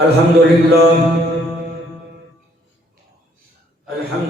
الحمد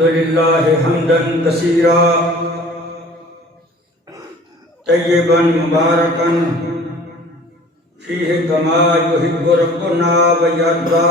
لله حمدا كثيرا طيبا مباركا فيه كما يحب ربنا ويرضى.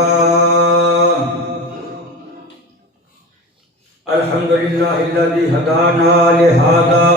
الحمد لله الذي هدانا لهذا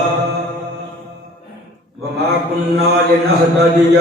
وما كنا لنهتدي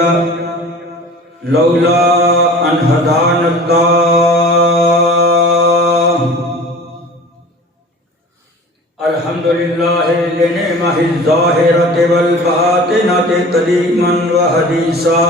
لولا أن هدانا الله. الحمد لله لنعمه الظاهرة والباطنة قديما وحديثا.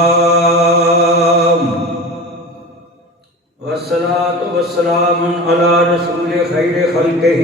والصلاة والسلام على رسول خير خلقه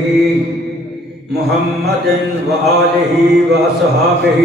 محمد وآله وأصحابه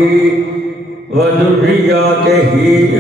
وذرياته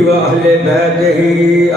وأهل بيته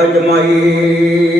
أجمعين.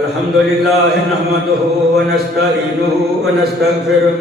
الحمد لله نحمده ونستعينه ونستغفره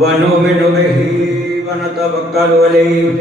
ونؤمن به ونتوكل عليه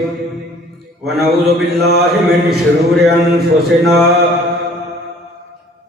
ونعوذ بالله من شرور أنفسنا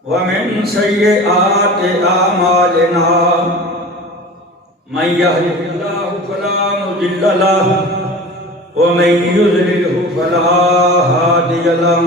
ومن سيئات أعمالنا. من يهده الله فلا مضل له ومن يضلله فلا هادي له.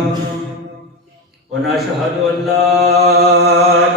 ونشهد أن لا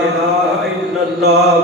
إله إلا الله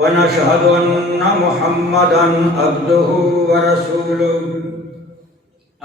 ونشهد أن محمدا عبده ورسوله.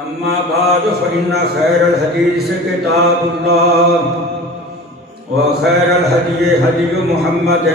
أما بعد فإن خير الحديث كتاب الله وخير الهدي هدي محمد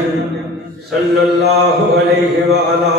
صلى الله عليه وعلى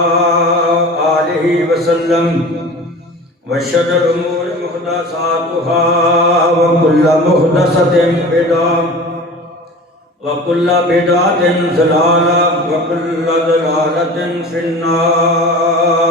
آله وسلم. وشر الأمور محدثاتها وكل محدثة بدعة وكل بدعة ضلالة وكل ضلالة في النار.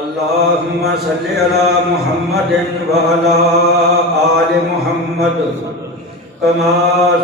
اللهم صل على محمد وعلى آل محمد كما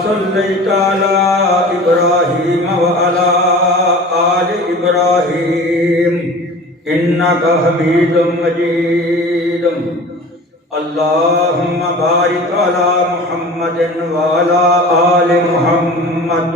صليت على إبراهيم وعلى آل إبراهيم إنك حميد مجيد. اللهم بارك على محمد وعلى آل محمد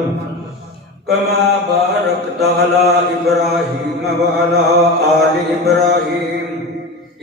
كما باركت على إبراهيم وعلى آل إبراهيم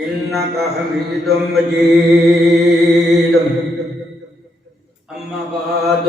إنك حميد مجيد. أما بعد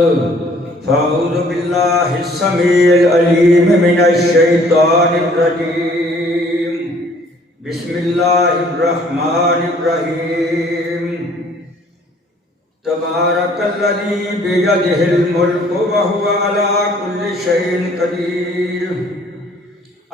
فأعوذ بالله السميع العليم من الشيطان الرجيم. بسم الله الرحمن الرحيم. تبارك الذي بيده الملك وهو على كل شيء قدير.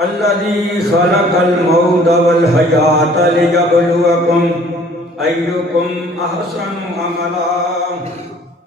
الذي خلق الموت والحياة ليبلوكم أيكم أحسن عملا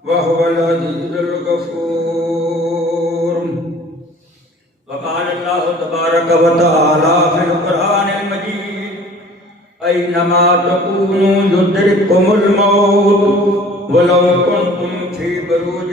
وهو العزيز الغفور. وقال الله تبارك وتعالى في القرآن المجيد: أينما تكونوا يدرككم الموت ولو كنتم في بروج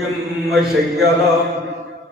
مشيدة.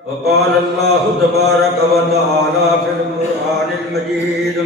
وقال الله تبارك وتعالى في القرآن المجيد: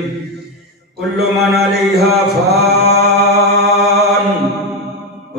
كل من عليها فان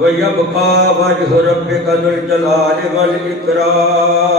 ويبقى وجه ربك ذو الجلال والإكرام.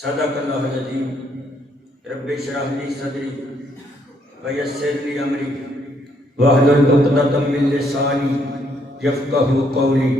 صدق الله العظيم. رب اشرح لي صدري ويسر لي أمري واحلل عقدة من لساني يفقهوا قولي.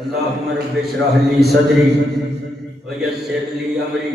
اللهم رب اشرح لي صدري ويسر لي أمري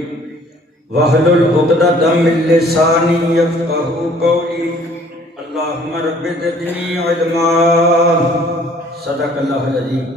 واحلل عقدة من لساني يفقهوا قولي. اللهم رب زدني علما. صدق اللہ العظیم.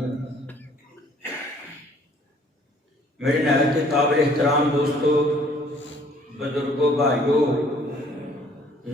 میرے نہایت قابل احترام دوستو، بزرگوں، بھائیوں،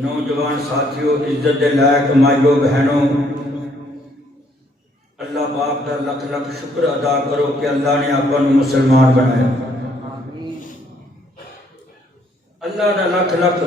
نوجوان ساتھیوں، عزت لائق مائیوں، بہنوں، اللہ پاک کا لکھ لکھ شکر ادا کرو کہ اللہ نے آپ کو مسلمان بنایا. اللہ کا لکھ لکھ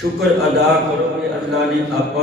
شکر ادا کرو کہ اللہ نے آپ کو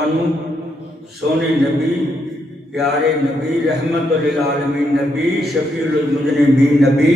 سونے نبی، پیارے نبی، رحمت للعالمین نبی، شفیع المذنبین نبی،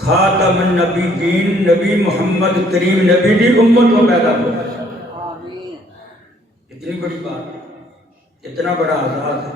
خاتم النبیین نبی محمد کریم نبی دی امت کو پیدا کرو. اتنی بڑی بات، اتنا بڑا آزاد ہے۔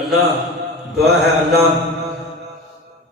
اللہ دعا ہے اللہ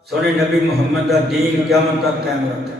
سونے نبی محمد کا دین قیامت تک قائم رکھے،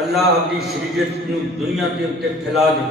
اللہ اپنی شریعت نو دنیا کے اتنے پھیلا دے۔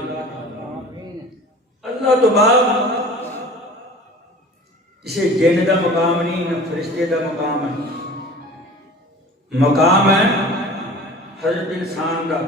اللہ تو بعد اسے جن کا مقام نہیں، نہ فرشتے کا مقام ہے، مقام ہے حضرت انسان کا۔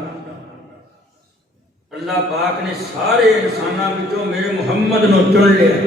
اللہ پاک نے سارے انسانوں وچوں میرے محمد نو چن لیا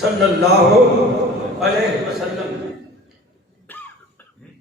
صلی اللہ علیہ وسلم۔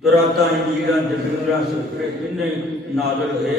توراتاں انجیلاں زبوراں سبرے جنہیں نازل ہوئے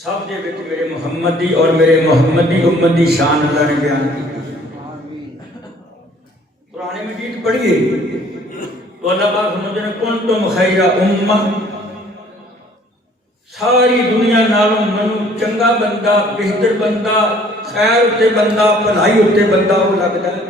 سب دے وچ میرے محمد دی اور میرے محمد دی امت دی شان اللہ نے بیان کی۔ قرآن مجید پڑھیے تو اللہ پاک فرماتے ہیں کنتم خیر امہ، ساری دنیا نالوں منو چنگا بندہ، بہتر بندہ، خیر اتے بندہ، بھلائی اتے بندہ وہ لگتا ہے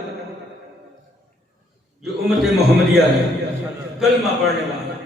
جو امت محمدیہ ہے، کلمہ پڑھنے والا۔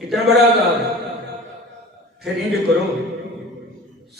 اتنا بڑا عذاب ہے۔ پھر انج کرو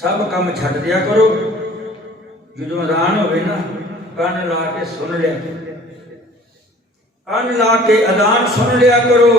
سب کام چھٹ دیا کرو، جو اذان ہوئے نا کان لا کے سن لیا، کان لا کے اذان سن لیا کرو،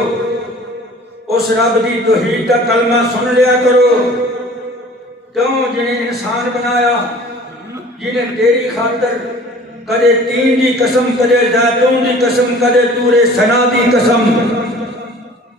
اس رب دی توحید کا کلمہ سن لیا کرو۔ کیوں؟ جنہیں انسان بنایا، جنہیں تیری خاطر کدے تین دی قسم، کدے زیتون دی قسم، کدے طور سنا دی قسم،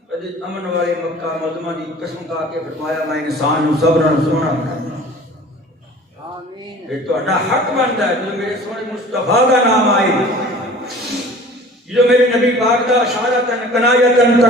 کدے امن والے مکہ مدینہ دی قسم کھا کے فرمایا میں انسان نو صبر نال سونا بنایا۔ یہ تہاڈا حق بنتا ہے جو میرے سونے مصطفیٰ کا نام آئے، جو میرے نبی پاک دا اشارتن کنایتن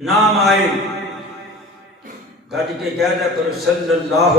نام آئے، گھٹ کے کہہ دیا کرو صلی اللہ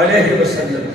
علیہ وسلم۔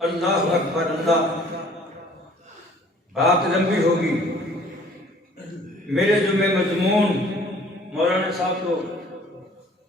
اللہ اکبر۔ اللہ بات لمبی ہوگی، میرے ذمہ مضمون مولانا صاحب کو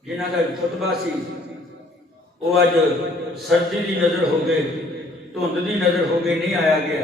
جنہاں کا خطبہ سی وہ اج سردی دی نظر ہو گئے، دھند دی نظر ہو گئی، نہیں آیا گیا۔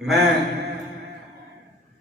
میں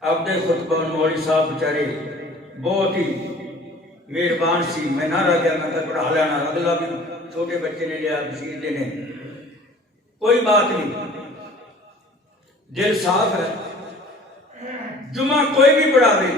اپنے خطبہ مولوی صاحب بیچارے بہت ہی مہربان سی، میں نہ رہ گیا، میں پڑھا لینا، اگلا بھی چھوٹے بچے نے لیا، بشیر دے نے، کوئی بات نہیں، دل صاف ہے۔ جمعہ کوئی بھی پڑھاوے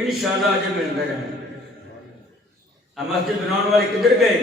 انشاءاللہ اجر ملتا رہنا۔ مسجد بنانے والے کدھر گئے؟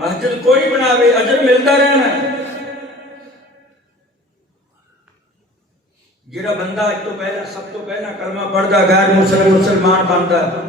مسجد کوئی بناوے اجر ملتا رہنا۔ جڑا بندہ اج تو پہلا سب تو پہلا کلمہ پڑھدا غیر مسلمان بنتا ہے،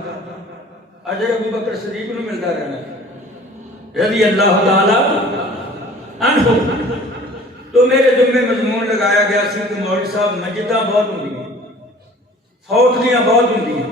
اجر ابو بکر صدیق نو ملتا رہنا رضی اللہ تعالی عنہ۔ تو میرے ذمہ مضمون لگایا گیا سی کہ مولوی صاحب مسجداں بہت ہوندی ہیں، فوتیاں بہت ہوندی ہیں،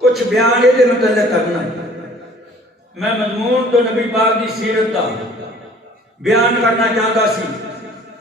کچھ بیان یہ متعلق کرنا ہے۔ میں مضمون تو نبی پاک کی سیرت کا بیان کرنا چاہتا سی،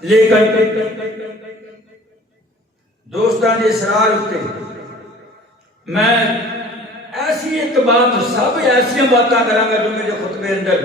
لیکن دوستان کے اسرار ہوتے میں ایسی ایک بات، سب ایسی باتاں کراں گا جو میرے خطبے اندر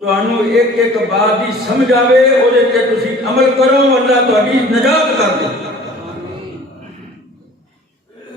تو انہوں ایک ایک بات ہی سمجھ آوے، اور ایک تسی عمل کرو، اللہ تو حدیث نجات کر دے۔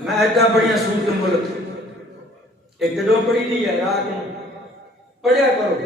میں ایتا بڑیاں سورت ملک ایک دو پڑھی دی ہے، رات میں پڑھیا کرو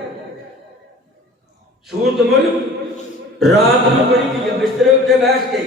سورت ملک، رات میں پڑھی دی ہے، بسترے اتے بیٹھ کے۔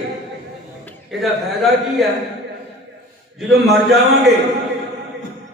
یہ فائدہ کی ہے؟ جدو مر جاواں گے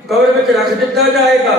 قبر وچ رکھ دیتا جائے گا،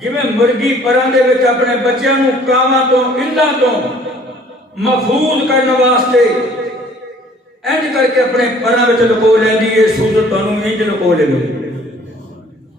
جویں مرغی پراں دے وچ اپنے بچیاں نوں کاواں تو الاں تو محفوظ کرنے واسطے اینج کر کے اپنے پراں وچ لکو لیندی ہے، سورت تانوں انج لکو لے۔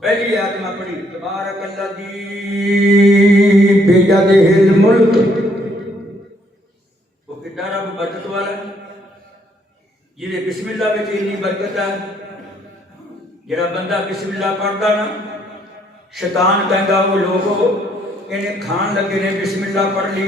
پہلی آیت میں پڑھی تبارک الذی بیدہ الملک، وہ کتنا رب برکت والا ہے، جنہیں بسم اللہ میں اتنی برکت ہے۔ جڑا بندہ بسم اللہ پڑھتا نا، شیطان کہنگا وہ لوگوں انہیں کھان لگے نے بسم اللہ پڑھ لی،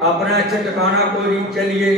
اپنا اچھا ٹکانا کوئی نہیں چلیے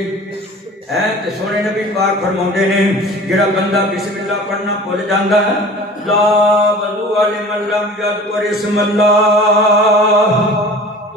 ہے۔ تو سونے نبی پاک فرماتے ہیں جڑا بندہ بسم اللہ پڑھنا بھول جاتا ہے، لا وضوء لمن لم یذکر اسم اللہ،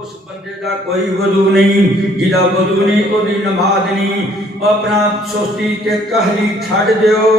اس بندے جدا کوئی وضو نہیں، جدا وضو نہیں او دی نماز نہیں۔ اپنا سستی تے کہلی چھڑ دیو،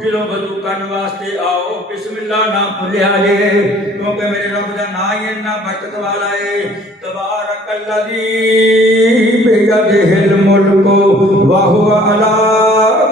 جدو وضو کرن واسطے آؤ بسم اللہ نہ بھولیا جے، کیونکہ میرے رب دا نام ہی اتنا برکت والا ہے۔ تبارک الذی بیدہ الملک وہو علی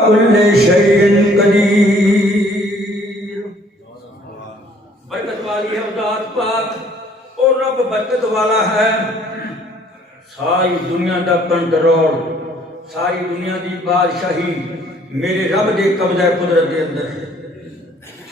کل شیء قدیر۔ برکت والی ہے ذات پاک، اور رب برکت والا ہے۔ ساری دنیا دا کنٹرول، ساری دنیا دی بادشاہی میرے رب دے قبضہ قدرت دے اندر ہے۔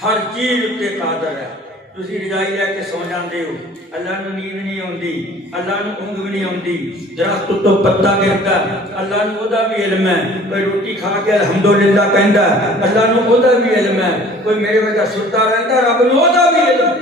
ہر چیز تے قادر ہے۔ تسی رجائی لے کے سو جاندے ہو، اللہ نو نیند نہیں آندی، اللہ نو اونگ بھی نہیں آندی، درخت تو پتا گرتا، اللہ نو اودا بھی علم ہے۔ کوئی روٹی کھا کے الحمدللہ کہندا، اللہ نو اودا بھی علم ہے۔ کوئی میرے وجہ ستا رہندا، رب نو اودا بھی علم ہے۔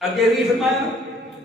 اگے بھی فرمایا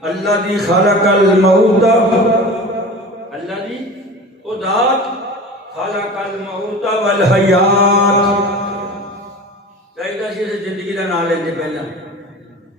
اللہ دی خلق الموت، اللہ دی او ذات خلق الموت والحیات۔ چاہیے سی زندگی کا نام لیندے پہلا،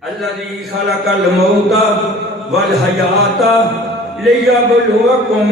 اللہ دی خلق الموت والحیات لیبلوکم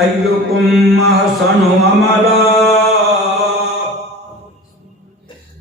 ایکم احسن عملا۔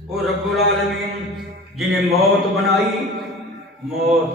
او رب العالمین جنہیں موت بنائی، موت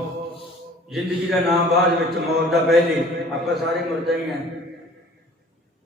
زندگی کا نام بعد وچ موت دا پہلے، آپ سارے مردہ ہی ہیں۔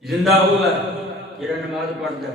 زندہ وہ ہے جڑا نماز پڑھتا ہے،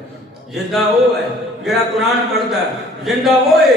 زندہ وہ ہے جڑا قرآن پڑھتا ہے، زندہ وہ ہے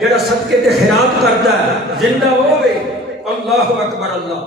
جڑا صدقے تے خیرات کرتا ہے، زندہ وہ ہے۔ اللہ اکبر اللہ۔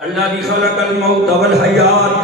اللہ دی خلق الموت والحیات،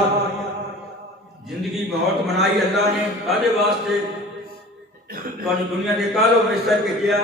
زندگی موت بنائی اللہ نے کادے واسطے؟ تو دنیا دے کالو میں اس طرح کے کیا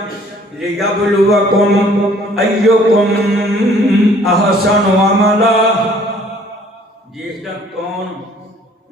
لیبلوکم ایکم احسن عملا۔ جس کا کون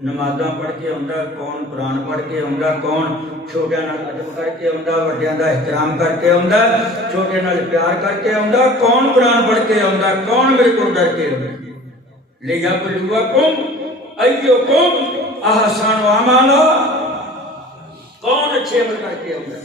نمازاں پڑھ کے آندا، کون قرآن پڑھ کے آندا، کون چھوٹیاں نال ادب کر کے آندا، وڈیاں دا احترام کر کے آندا، چھوٹے نال پیار کر کے آندا، کون قرآن پڑھ کے آندا، کون میرے کو ڈر کے آندا۔ لیبلوکم ایکم احسن عملا، کون اچھے عمل کر کے آندا۔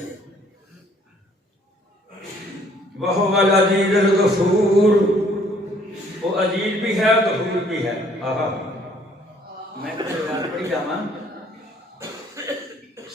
وہو العزیز الغفور، وہ عزیز بھی ہے غفور بھی ہے۔ میں پڑھی جاواں،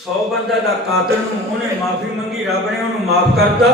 100 بندہ دا قاتل انہیں معافی منگی، رب نے انہوں معاف کرتا،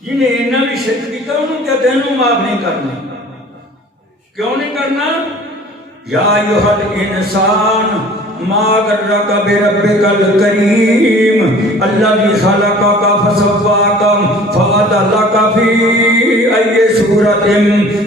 جنہیں انہاں بھی شرک کیتا انہوں کیا تینوں معاف نہیں کرنا؟ کیوں نہیں کرنا؟ یا ایھا الانسان ما غرک بربک الکریم الذی خلقک فسواک فعدلک فی ای صورت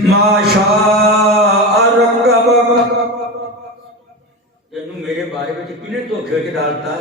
ما شاء رکبک۔ تینوں میرے بارے میں کنے دھوکے کے ڈالتا؟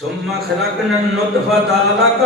ثم خلقنا النطفۃ علقۃ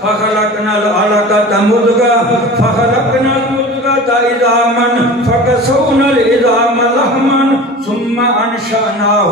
فخلقنا العلقۃ مضغۃ فخلقنا المضغۃ عظاما فکسونا العظام لحما ثم انشأناہ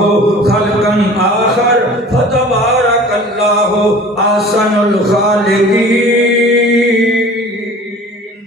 خلقا آخر فتبارک اللہ احسن الخالقین۔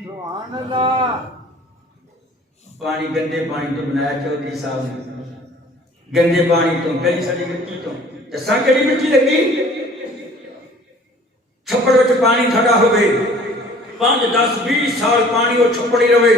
سبحان اللہ۔ پانی گندے پانی تو بنایا چودھری صاحب نے، گندے پانی تو گلی سڑی مٹی تو دساں کیڑی مٹی لگی؟ چھپڑ وچ پانی کھڑا ہوئے 5 10 20 سال پانی وہ چھپڑی رہے،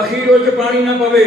اخیر وچ پانی نہ پوے،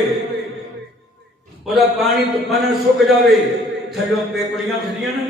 وہ پانی تو بن سک جاوے، تھلوں پیپڑیاں کھڑیاں نے،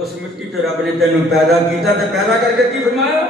اس مٹی تو رب نے تینوں پیدا کیتا تے پیدا کر کے کی فرمایا؟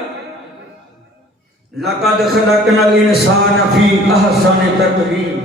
لقد خلقنا الانسان فی احسن تقویم۔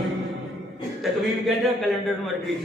تقویم کہتے ہیں کیلنڈر مرگی،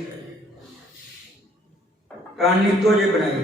کان تو یہ بنائی،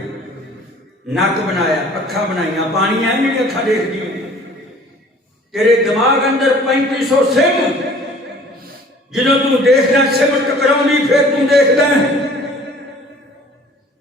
نک بنایا، اکھا بنائیاں، پانی ہے میری اکھا دیکھ دی، تیرے دماغ اندر 3500 سم، جنہوں تو دیکھ دیں سم ٹکراؤں دی پھر تو دیکھ دیں،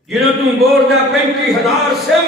جنہوں تو بول دیں 35,000 سم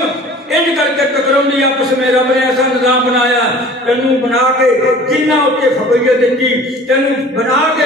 انج کر کے ٹکراؤں دی آپس میں رب نے ایسا نظام بنایا، تینوں بنا کے جنہ ہوتے فقیت دیتی، تینوں بنا کے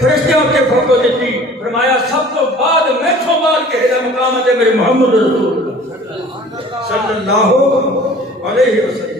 فرشتے ہوتے فقیت دیتی، فرمایا سب تو بعد میں چھوال کے ہدہ مقامت ہے میرے محمد رسول اللہ صلی اللہ علیہ وسلم۔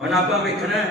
اور آپ بکھنا ہے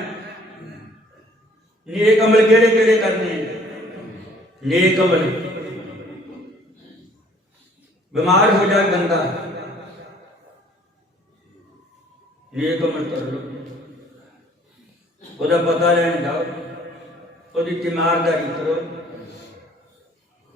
نیک عمل کیڑے کیڑے کرنے ہیں؟ نیک عمل، بیمار ہو جائے بندہ، نیک عمل کر لو، وہ پتہ لین جاؤ، وہ تیمارداری کرو۔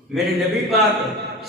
میرے نبی پاک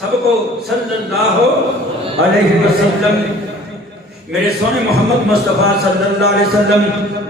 سب کو صلی اللہ علیہ وسلم، میرے سونے محمد مصطفیٰ صلی اللہ علیہ وسلم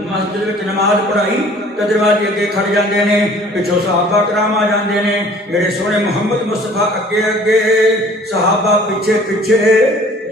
مسجد میں نماز پڑھائی تو دروازے اگے کھڑ جاندے نے، پچھوں صحابہ کرام آ جاندے نے۔ میرے سونے محمد مصطفیٰ اگے اگے، صحابہ پیچھے پیچھے،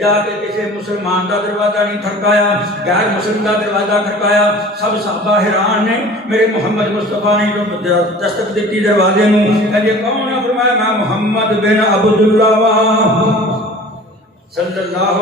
جا کے کسی مسلمان دا دروازہ نہیں کھڑکایا، غیر مسلم دا دروازہ کھڑکایا۔ سب صحابہ حیران نے، میرے محمد مصطفیٰ نے جو دستک دیتی دروازے نوں، کہ کون ہے؟ فرمایا میں محمد بن عبداللہ صلی اللہ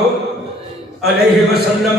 علیہ وسلم۔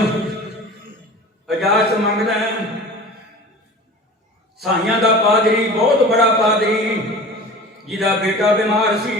اجازت منگدا ہے، سائیاں دا پادری، بہت بڑا پادری جہاں بیٹا بیمار سی،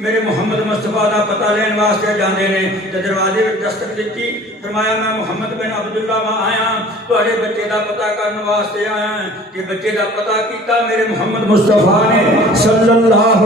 میرے محمد مصطفیٰ دا پتہ لین واسطے جاندے نے، تے دروازے وچ دستک دتی، فرمایا میں محمد بن عبداللہ وا آیا، تہاڈے بچے دا پتہ کرن واسطے آیا ہاں۔ کہ بچے دا پتہ کیتا میرے محمد مصطفیٰ نے صلی اللہ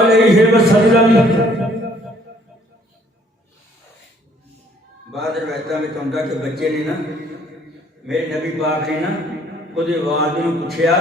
علیہ وسلم۔ بعد روایتاں وچ ہوندا کہ بچے نے نا، میرے نبی پاک نے نا ਉਹਦੇ والد ਨੂੰ ਪੁੱਛਿਆ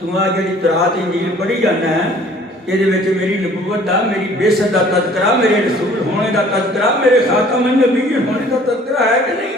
ਤੂੰ ਆ ਜਿਹੜੀ ਤਰਾਤ ਇੰਜੀਲ ਪੜ੍ਹੀ ਜਾਂਦਾ ਹੈ ਇਹਦੇ ਵਿੱਚ ਮੇਰੀ ਨਬੂਵਤ ਦਾ, ਮੇਰੀ ਬੇਸਤ ਦਾ ਤਜ਼ਕਰਾ, ਮੇਰੇ ਰਸੂਲ ਹੋਣੇ ਦਾ ਤਜ਼ਕਰਾ, ਮੇਰੇ ਖਾਤਮ ਨਬੀਨ ਹੋਣੇ ਦਾ ਤਜ਼ਕਰਾ ਹੈ ਕਿ ਨਹੀਂ?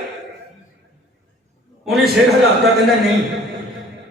ਉਹਨੇ ਸਿਰ ਹਿਲਾਤਾ, ਕਹਿੰਦਾ ਨਹੀਂ।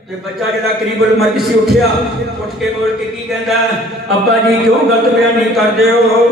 ਤੇ ਬੱਚਾ ਜਿਹੜਾ ਕਰੀਬ ਉਮਰ ਸੀ ਉੱਠਿਆ, ਉੱਠ ਕੇ ਬੋਲ ਕੇ ਕੀ ਕਹਿੰਦਾ, ਅੱਬਾ ਜੀ ਕਿਉਂ ਗਲਤ ਬਿਆਨੀ ਕਰਦੇ ਹੋ?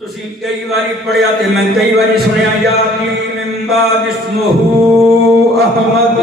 ਤੁਸੀਂ ਕਈ ਵਾਰੀ ਪੜ੍ਹਿਆ ਤੇ ਮੈਂ ਕਈ ਵਾਰੀ ਸੁਣਿਆ, ਯਾਤੀ ਮਿਨ ਬਾਦ ਇਸਮਹੁ احمد،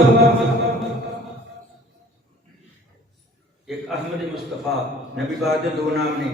ایک احمد مصطفیٰ، نبی پاک کے دو نام نے،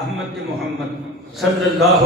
احمد تے محمد صلی اللہ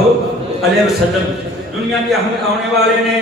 علیہ وسلم۔ دنیا کے احمد آنے والے نے،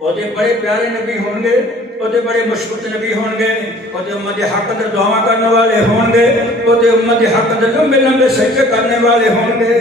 وہ بڑے پیارے نبی ہوں گے، وہ بڑے مشکوک نبی ہوں گے، وہ امت حق در دعا کرنے والے ہوں گے، وہ امت حق در لمبے لمبے سجدے کرنے والے ہوں گے۔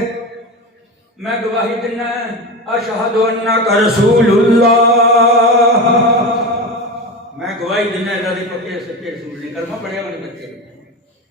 میں گواہی دینا ہے، اشہد انک رسول اللہ، میں گواہی دینا ہے اللہ دے پکے سچے رسول نے۔ کلمہ پڑھیا والے بچے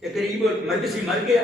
یہ قریب مرگ سی، مر گیا۔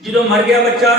جدو مر گیا بچہ،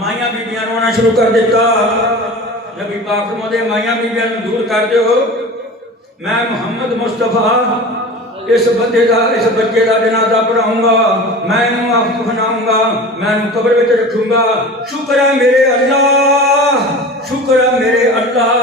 مائیاں بیبیاں رونا شروع کر دیتا۔ نبی پاک فرماتے مائیاں بیبیاں نوں دور کر دیو، میں محمد مصطفیٰ اس بندے دا، اس بچے دا جنازہ پڑھاؤں گا، میں انہوں آپ بناؤں گا، میں انہوں قبر وچ رکھوں گا۔ شکر ہے میرے اللہ، شکر ہے میرے اللہ،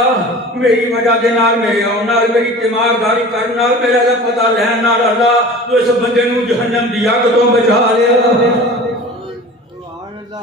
میری وجہ دے نال، میرے آن نال، میری تیمارداری کرن نال، میرا دا پتہ لین نال اللہ تو اس بندے نوں جہنم دی اگ تو بچا لیا۔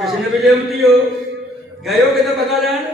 کسی نے بھی دیوتی ہو گئے ہو کہ پتہ لین؟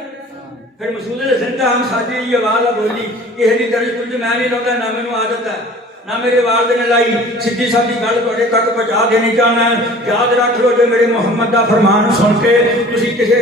پھر مسعود الحسن ہم ساتھی یہ آواز بولی، یہ دی درج کچھ میں نہیں لاؤں، نہ مینوں عادت ہے، نہ میرے والد نے لائی، سیدھی سادھی گل تہاڈے تک پہنچا دینی چاہنا ہے۔ یاد رکھ لو، جو میرے محمد دا فرمان سن کے تسی کسے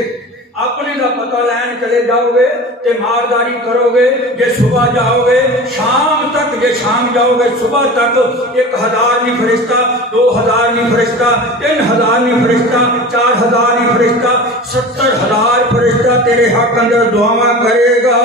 اپنے دا پتہ لین چلے جاؤ گے تے مارداری کرو گے، جے صبح جاؤ گے شام تک، جے شام جاؤ گے صبح تک 1000 نہیں فرشتہ، 2000 نہیں فرشتہ، 3000 نہیں فرشتہ، 4000 نہیں فرشتہ، 70000 فرشتہ تیرے حق اندر دعاواں کرے گا۔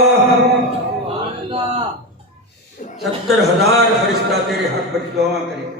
70000 فرشتہ تیرے حق میں دعاواں کرے گا۔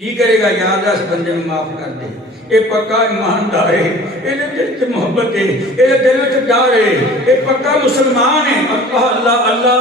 کی کرے گا؟ یاد ہے اس بندے میں معاف کر دے، یہ پکا ایماندار ہے، یہ دل سے محبت ہے، یہ دل میں پیار ہے، یہ پکا مسلمان ہے۔ اللہ اللہ اللہ۔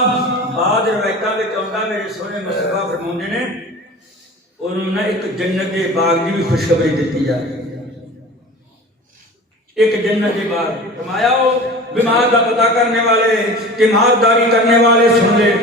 بعد روایتاں وچ آوندا میرے سونے مصطفیٰ فرماندے نے انہوں نے ایک جنت کے باغ دی بھی خوشخبری دیتی جا رہی ہے۔ ایک جنت کے باغ، فرمایا ہو بیمار دا پتہ کرنے والے، تیمارداری کرنے والے سن لے،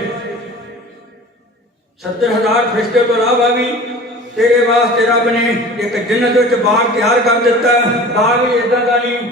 70000 فرشتے تو علاوہ بھی تیرے واسطے رب نے ایک جنت وچ باغ تیار کر دیتا ہے۔ باغ ادھا دا نہیں،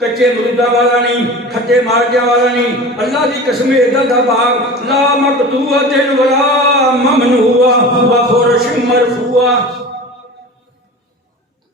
کچے مرودہ والا نہیں، کھٹے مارجا والا نہیں، اللہ دی قسم ادھا دا باغ، لا مقطوعۃ ولا ممنوعہ وفرش مرفوعہ،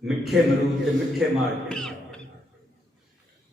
میٹھے مرود تے میٹھے مارجے،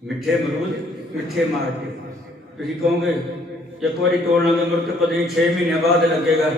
میٹھے مرود میٹھے مارجے۔ تسی کہو گے ایک باری توڑنا تو مرتبہ 6 مہینے بعد لگے گا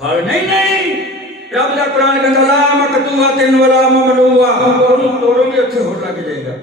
پھل، نہیں نہیں، رب دا قرآن کہتا لا مقطوعۃ ولا ممنوعہ، انہوں توڑوں گے اتھے ہو لگ جائے گا۔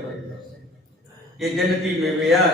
یہ جنتی میں بیار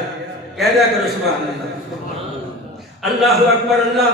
کہہ دیا کرو سبحان اللہ، اللہ اکبر اللہ۔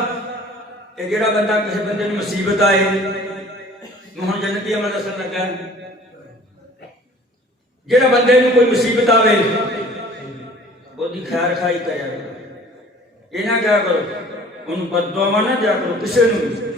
کہ جڑا بندہ کسی بندے میں مصیبت آئے، ہن جنتی عمل دسن لگا ہے، جڑا بندے میں کوئی مصیبت آوے وہ دی خیر خائی کریا کرو، یہ نہ کیا کرو ان بد دعا نہ دیا کرو کسی نو بھی۔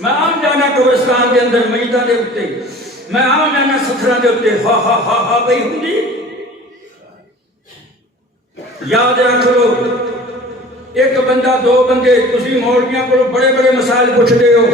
میں عام جانا قبرستان کے اندر میتاں دے اتے، میں عام جانا ستھراں دے اتے ہا ہا ہا ہا بھئی ہوندی۔ یاد رکھ لو ایک بندہ دو بندے تسی مولویاں کو بڑے بڑے مسائل پوچھ دے ہو،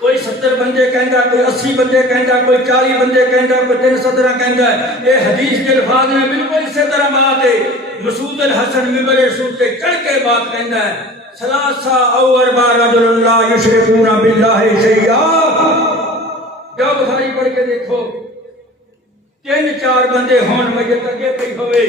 کوئی 70 بندے کہندا، کوئی 80 بندے کہندا، کوئی 40 بندے کہندا، کوئی 317 کہندا ہے۔ یہ حدیث کے الفاظ میں بالکل اسی طرح بات ہے۔ مسعود الحسن ممبر رسول کے چڑھ کے بات کہندا ہے، ثلاثہ او اربع رجل لا یشرکون باللہ شیئا۔ جب بخاری پڑھ کے دیکھو 3-4 بندے ہون میت اگے پئی ہوئے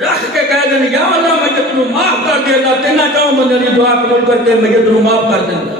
رکھ کے کہہ دیں یا اللہ میت نو معاف کر دے، اللہ تینا چاہوں بندے دی دعا قبول کر کے میت نو معاف کر دیندا۔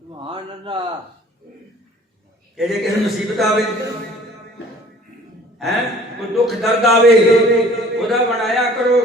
سبحان اللہ۔ کہ جے کسی مصیبت آوے ہیں کوئی دکھ درد آوے خدا بنایا کرو۔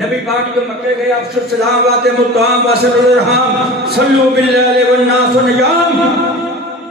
نبی پاک جو مکے گئے افشوا السلام واتم الطعام واصلوا الارحام صلوا باللیل والناس نیام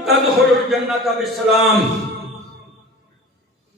تدخلوا الجنۃ بالسلام۔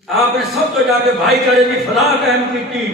آپ نے سب تو جا کے بھائی چارے کی فلاح قائم کی۔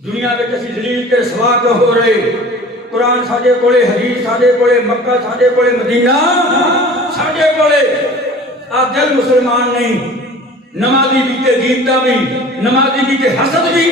دنیا میں کسی ذلیل کے رسوا کے ہو رہے، قرآن ساڈے کولے، حدیث ساڈے کولے، مکہ ساڈے کولے، مدینہ ساڈے کولے، آپ دل مسلمان نہیں، نمازی بھی تے گیتا بھی، نمازی بھی تے حسد بھی۔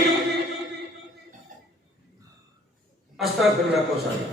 استغفر اللہ کو سارے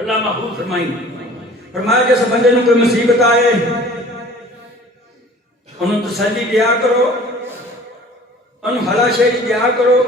اللہ محفوظ فرمائی۔ فرمایا جیسے بندے نو کوئی مصیبت آئے انہوں تسلی دیا کرو، انہوں حلا شہری دیا کرو،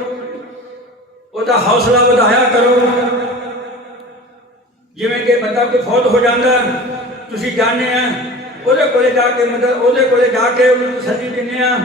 وہ دا حوصلہ بدایا کرو۔ جویں کہ بندہ کوئی فوت ہو جاندہ تسی جانے ہیں اودے کولے جا کے مدد اودے کولے جا کے انہوں تسلی دینے ہیں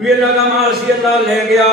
یہ اللہ کا مال سی اللہ لے گیا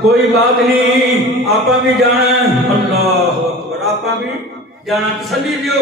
کوئی بات نہیں آپا بھی جانا ہے، اللہ اکبر آپا بھی جانا، تسلی دیو۔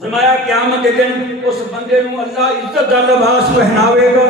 فرمایا قیامت کے دن اس بندے نو اللہ عزت دا لباس پہناوے گا،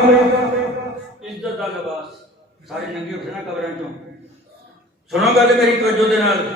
عزت دا لباس۔ سارے ننگے اٹھنا قبراں چوں، سنو گل میری توجہ دے نال،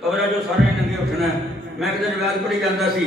قبراں چوں سارے ننگے اٹھنا ہے۔ میں کدے روایت پڑھی جاندا سی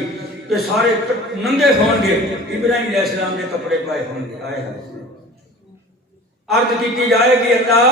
کہ سارے ننگے ہون گے، ابراہیم علیہ السلام دے کپڑے پائے ہون گے، آئے ہائے۔ عرض کی جائے گی اللہ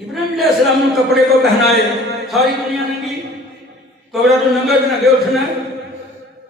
ابراہیم علیہ السلام نے کپڑے کو پہنائے، ساری دنیا ننگی، قبراں چوں ننگے اٹھنا ہے،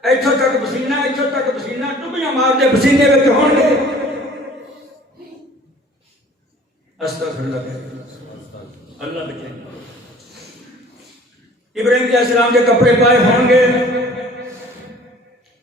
ایتھوں تک پسینہ، ایتھوں تک پسینہ، ڈبیاں مار دے پسینے وچ ہون گے۔ استغفر اللہ، اللہ بچائے۔ ابراہیم علیہ السلام کے کپڑے پائے ہوں گے،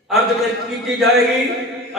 عرض کی جائے گی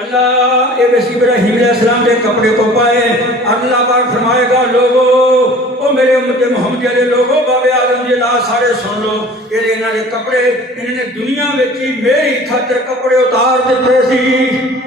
اللہ ابراہیم علیہ السلام کے کپڑے کو پائے، اللہ پاک فرمائے گا لوگو او میرے امت محمدی والے لوگو بابے آدم جی لا سارے سن لو، یہ انہوں نے کپڑے انہوں نے دنیا میں میری خاطر کپڑے اتار دیتے سی۔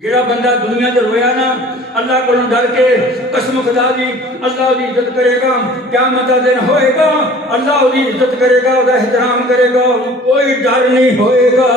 جڑا بندہ دنیا تے رویا نا اللہ کو ڈر کے قسم خدا دی اللہ دی عزت کرے گا، قیامت کا دن ہوئے گا اللہ دی عزت کرے گا، دا احترام کرے گا، کوئی ڈر نہیں ہوئے گا۔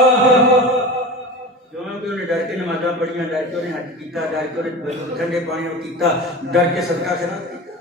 کیونکہ انہیں ڈر کے نمازاں پڑھیاں، ڈر کے انہیں حج کیتا، ڈر کے انہیں ٹھنڈے پانی کو کیتا، ڈر کے صدقہ خیرات کیتا۔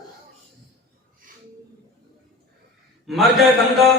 مر جائے بندہ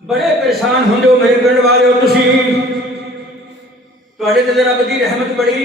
بڑے پریشان ہوندے ہو میرے پنڈ والے ہو تسی، تواڈے تے رب دی رحمت بڑی،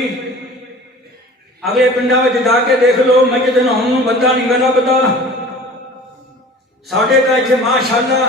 اگلے پنڈاں وچ جا کے دیکھ لو میت نہاؤن بندہ نہیں گنا پتا۔ ساڈے تا ایتھے ماشاءاللہ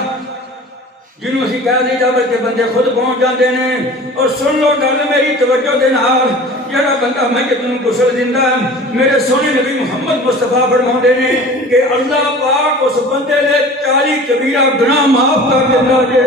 جنوں اسی کہہ دیتا بلکہ بندے خود پہنچ جاندے نے۔ اور سن لو گل میری توجہ دے نال، جڑا بندہ میت نوں غسل دیندا ہے میرے سونے نبی محمد مصطفیٰ فرماندے نے کہ اللہ پاک اس بندے دے 40 کبیرہ گناہ معاف کر دیندا جے۔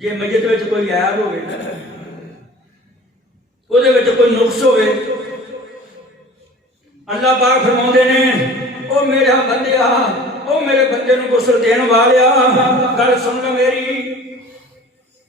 جے میت وچ کوئی عیب ہوئے نا، وہ دے وچ کوئی نقص ہوئے، اللہ پاک فرماندے نے او میرا بندیا، او میرے بندے نوں غسل دین والیا گل سن لو میری،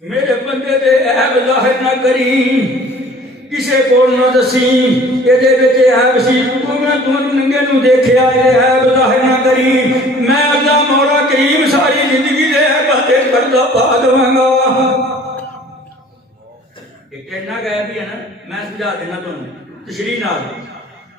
میرے بندے دے عیب ظاہر نہ کری، کسے کول نہ دسی اے دے وچ عیب سی، میں تانوں ننگے نوں دیکھیا اے عیب ظاہر نہ کری، میں اللہ مولا کریم ساری زندگی دے باتیں کردا پا دواں گا۔ ایک کہنا گیا بھی ہے نا، میں سمجھا دینا تانوں تشریح نال،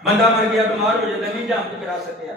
بندہ مر گیا بیمار ہو جاتا نہیں جان کرا سکیا،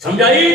سمجھائی؟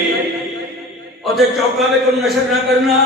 اور تے چوکا وچ نشر نہ کرنا،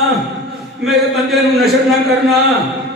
میرے بندے نو نشر نہ کرنا،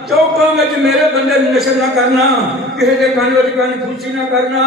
چوکاں وچ میرے بندے نو نشر نہ کرنا، کسی دے کان وچ کان پھوسی نہ کرنا۔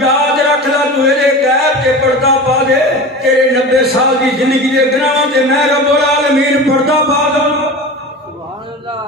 یاد رکھ لا تو میرے غیب تے پردہ پا دے، تیرے 90 سال دی زندگی دے گناہاں تے میں رب العالمین پردہ پا دوں۔ سبحان اللہ۔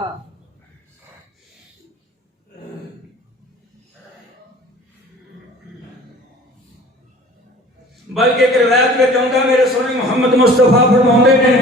بلکہ ایک روایت میں چاہتا میرے سونے محمد مصطفیٰ فرماندے نے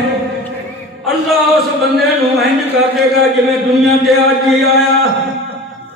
اللہ اس بندے نو انج کر دے گا جویں دنیا تے اج ہی آیا،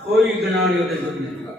کوئی گناہ نہیں ہوتے دنیا۔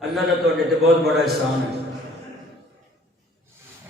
اللہ کا تواڈے تے بہت بڑا احسان ہے۔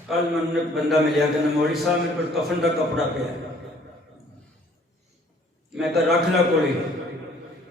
کل میں بندہ ملیا کہ مولوی صاحب میرے کو کفن کا کپڑا پیا، میں کہا رکھ لا کولے۔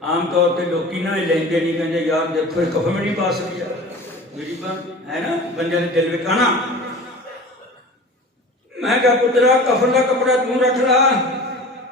عام طور پہ لوگ نہ لیندے نہیں، کہندے یار دیکھو یہ کفن میں نہیں پا سکیا، میری بات ہے نا بندے نے دل میں کہنا۔ میں کہا پترا کفن کا کپڑا تم رکھ لا،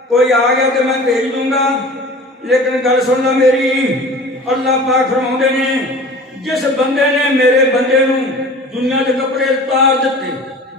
کوئی آ گیا تو میں بھیج دوں گا، لیکن گل سن لا میری۔ اللہ پاک فرماندے نے جس بندے نے میرے بندے نو دنیا کے کپڑے اتار دیتے،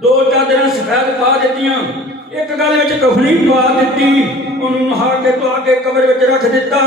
2 چادراں سفید پا دیتیاں، ایک گل وچ کفنی پا دیتی، انہوں نہا کے تو آگے قبر وچ رکھ دیتا،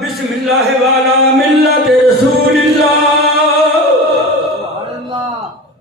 بسم اللہ والا ملت رسول اللہ۔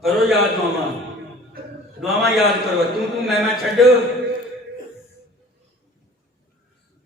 کرو یاد دعا، دعا یاد کرو، تم میں چھڈ۔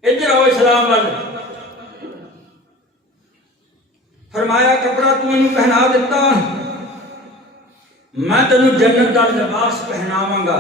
ادھر آؤ اسلام وال۔ فرمایا کپڑا تو انہوں پہنا دیتا، میں تینوں جنت دا لباس پہناواں گا۔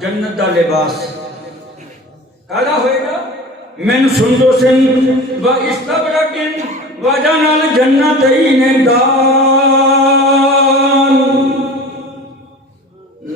جنت دا لباس کالا ہوئے گا، من سندس و استبرق وجنى الجنتين دان۔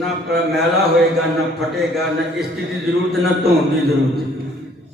نہ میلا ہوئے گا، نہ پھٹے گا، نہ اس کی ضرورت، نہ دھون کی ضرورت۔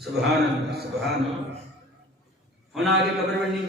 سبحان اللہ سبحان اللہ۔ ہن آگے قبر بنی،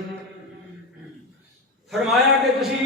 فرمایا کہ تسی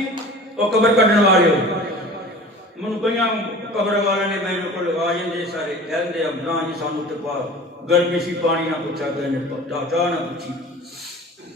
او قبر کڈن والے ہو۔ من کئیاں قبر والے نے میرے کو لگا جاندے سارے کہندے اب نہ جی سانوں تے پا گرمی سی پانی نہ پوچھا کرنے چاہ نہ پوچھی۔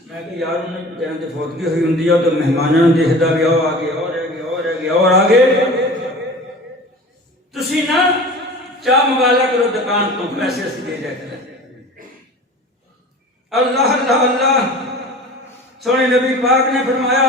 میں کہ یار انہیں جہاں تے فوتگی ہوئی ہوندی ہے تو مہمانوں نے دیکھدا بھی آؤ آگے اور رہ گئے اور رہ گئے اور آگے۔ تسی نہ چاہ مبالغہ کرو دکان تو پیسے اسی دے دیا کریں۔ اللہ اللہ اللہ سونے نبی پاک نے فرمایا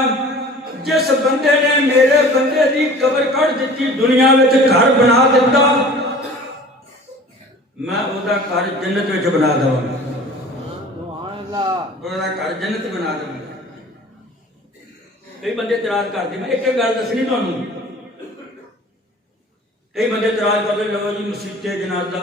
جس بندے نے میرے بندے دی قبر کٹ دیتی، دنیا میں گھر بنا دیتا، میں او دا گھر جنت میں بنا دوں گا۔ سبحان اللہ۔ او دا گھر جنت بنا دوں گا۔ کئی بندے اعتراض کرتے، میں ایک گل دسنی تانوں، کئی بندے اعتراض کرتے لو جی مسجد تے جنازہ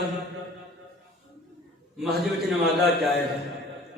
مسجد وچ نمازہ جائز ہے،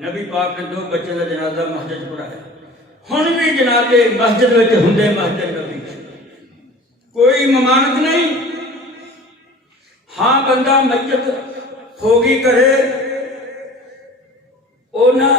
نبی پاک نے 2 بچے کا جنازہ مسجد پڑھایا، ہن بھی جنازے مسجد وچ ہوندے، مسجد نبی کوئی ممانت نہیں۔ ہاں بندہ میت ہوگی کرے او نہ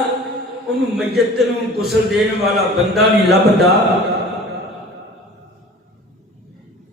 انہوں میت نوں غسل دینے والا بندہ نہیں لبدا،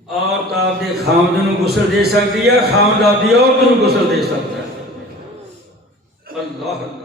عورت آپ دے خامد نوں غسل دے سکتی ہے، خامد آپ دی عورت نوں غسل دے سکتا ہے۔ اللہ اللہ۔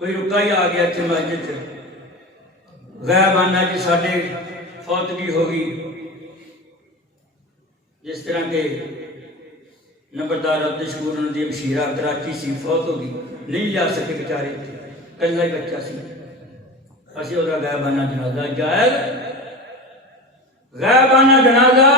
کوئی رکا ہی آ گیا تھے مسجد سے، غیبانہ جی ساڈے فوتگی ہوگی، جس طرح کے نمبردار عبدالشکور ندیم مشیرہ کراچی سی فوت ہوگی، نہیں جا سکے بیچارے، کلا ہی بچہ سی، اسی وہ غیبانہ جنازہ جائز، غیبانہ جنازہ،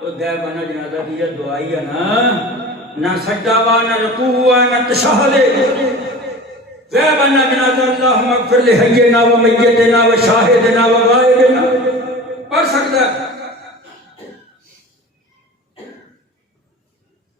وہ غیبانہ جنازہ کی یہ دعائی ہے نہ سجدہ وا نہ رکوع وا نہ تشہد، غیبانہ جنازہ اللہم اغفر لحینا و میتنا و شاہدنا و غائبنا پڑھ سکتا ہے۔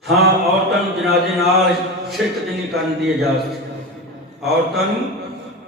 ہاں عورتوں جنازے نال شرکت نہیں کرنے دی اجازت، عورتوں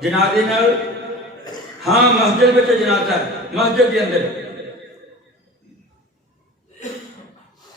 جنازے نال ہاں مسجد وچ جنازہ ہے، مسجد کے اندر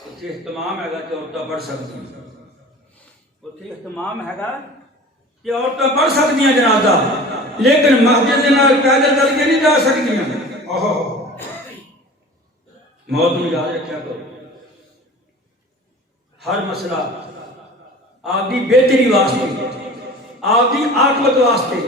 اتنے اہتمام ہے گا کہ عورتیں پڑھ سکتی ہیں، اتنے اہتمام ہے گا کہ عورتیں پڑھ سکتی ہیں جنازہ، لیکن مسجد کے نال پیدل چل کے نہیں جا سکتی ہیں۔ موت میں یاد رکھا کرو، ہر مسئلہ آپ کی بہتری واسطے، آپ کی عاقبت واسطے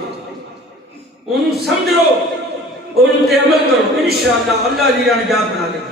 انہوں سمجھ لو، ان تے عمل کرو، انشاءاللہ اللہ دی نجات بنا دے گا۔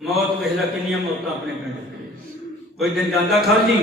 موت پہلا کنیاں موتاں اپنے پنڈ، کوئی دن جاندہ خالی،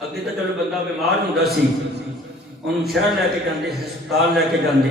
اگے تو چلو بندہ بیمار ہوندا سی، انہوں شہر لے کے جاندے، ہسپتال لے کے جاندے،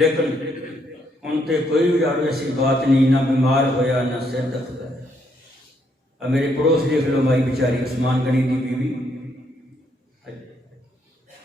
لیکن ان تے کوئی بھی یار ایسی بات نہیں، نہ بیمار ہویا نہ سر درد ہویا۔ اب میرے پڑوس دیکھ لو مائی بیچاری عثمان غنی دی بیوی،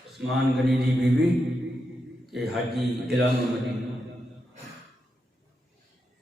عثمان غنی دی بیوی کہ حاجی غلام مدینہ،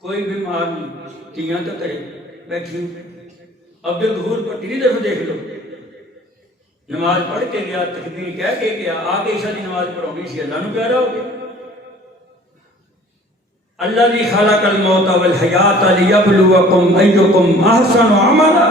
کوئی بیمار نہیں، تیاں تو کرے بیٹھی ہوں۔ اب جو ظہور پٹی طرف دیکھ لو، نماز پڑھ کے گیا، تکبیر کہہ کے گیا، آگے عشاء دی نماز پڑھونی سی، اللہ نو پیارا ہو گیا۔ الذی خلق الموت والحیات لیبلوکم ایکم احسن عملا،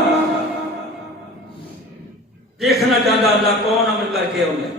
دیکھنا چاہتا اللہ کون عمل کر کے ہوگا۔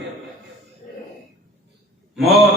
موت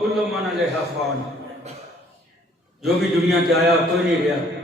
کل من علیہا فان، جو بھی دنیا کے آیا کوئی نہیں رہا۔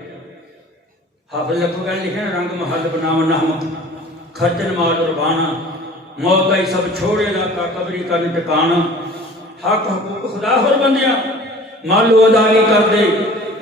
حافظ لکھو کہنے لکھے نا رنگ محل بناو نحمت خرچن مال ربانا، موت آئی سب چھوڑے کا قبری کا ٹکانا، حق حقوق خدا ہور بندیاں مالو ادا نہیں کر دے،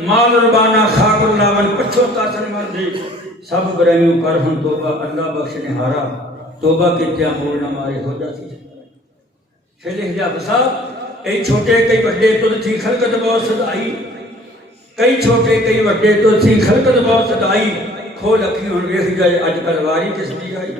مال ربانا خاک اللہ ون پچھو تاسن مر دے، سب برائیوں کر ہن توبہ اللہ بخشنے ہارا، توبہ کے کیا موڑ نہ مارے ہو جاتی۔ شیخ حجاب صاحب کئی چھوٹے کئی بڑے تو تھی خلقت بہت سدائی، کئی چھوٹے کئی بڑے تو تھی خلقت بہت سدائی، کھول اکھی ہن ویکھ جائے اج کل واری کس دی آئی۔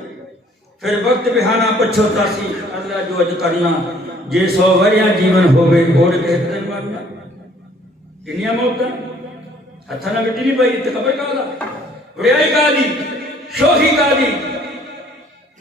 پھر وقت بہانا پچھو تاسی اللہ جو اج کرنا، جے 100 وریاں جیون ہوئے اوڑ کے ایک دن مرنا۔ کنیاں موتاں ہتھاں نال مٹی نہیں پئی، تے قبر کا دا وڑیائی کا دی شوخی کا دی،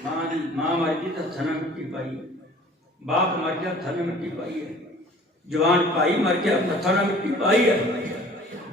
ماں مر گئی تے ہتھاں نال مٹی پائی، باپ مر گیا ہتھاں نال مٹی پائی ہے، جوان بھائی مر گیا ہتھاں نال مٹی پائی ہے،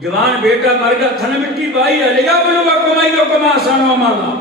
جوان بیٹا مر گیا ہتھاں نال مٹی پائی ہے۔ لیبلوکم ایکم احسن عملا،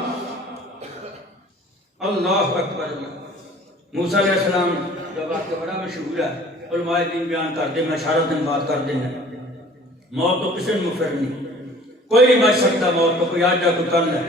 اللہ اکبر۔ موسیٰ علیہ السلام کا واقعہ بڑا مشہور ہے، علماء دین بیان کر دے، میں اشارہ دن بات کر دینا۔ موت تو کسی نے مفر نہیں، کوئی نہیں بچ سکتا موت کو، کوئی آج جا کوئی کل ہے،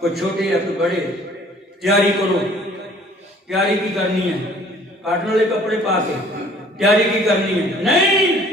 کوئی چھوٹے یا کوئی بڑے۔ تیاری کرو، تیاری کی کرنی ہے، کاٹنے والے کپڑے پا کے تیاری کی کرنی ہے، نہیں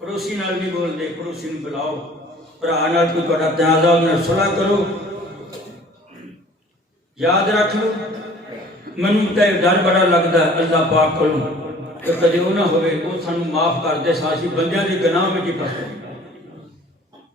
پڑوسی نال نہیں بول دے، پڑوسی نے بلاؤ، بھرا نال کوئی بڑا تنازع انہاں صلح کرو۔ یاد رکھ لو منوں تے ڈر بڑا لگدا ہے اللہ پاک کولوں کہ کدی وہ نہ ہوئے وہ سانو معاف کر دے، ساسی بندیاں دے گناہ وچ ہی پھس گئے،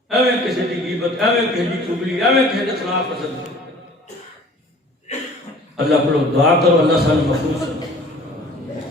ایویں کسی دی غیبت، ایویں کسی دی چغلی، ایویں کسی دے خلاف پسند۔ اللہ کو دعا کرو اللہ سانو محفوظ کرے۔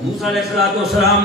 موسیٰ علیہ السلام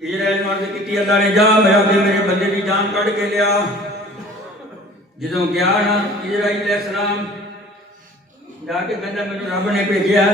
اسرائیل مرد کیتی، اللہ نے جا میرے بندے دی جان کڈ کے لیا۔ جدوں گیا نا اسرائیل علیہ السلام جا کے کہندا مینوں رب نے بھیجیا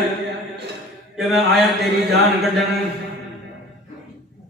کہ میں آیا تیری جان کڈن۔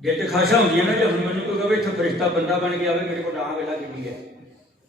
جے خاشا ہوندی ہے نا، جب مینوں کوئی کہے اتھے فرشتہ بندہ بن گیا ہوئے میرے کو ڈانگ لگ گئی ہے،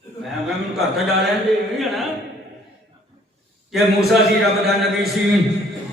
میں مینوں گھر تے ڈا رہن دے نہیں ہے نا کہ موسیٰ سی رب دا نبی سی،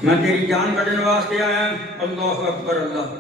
میں تیری جان کڈن واسطے آیا۔ اللہ اکبر اللہ۔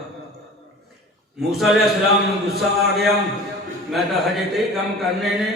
موسیٰ علیہ السلام نو غصہ آ گیا، میں تو ہجے کئی کام کرنے نے،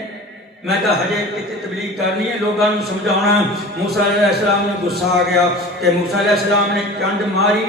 میں تو ہجے کتنی تبلیغ کرنی ہے، لوگوں کو سمجھانا۔ موسیٰ علیہ السلام نے غصہ آ گیا کہ موسیٰ علیہ السلام نے چنڈ ماری،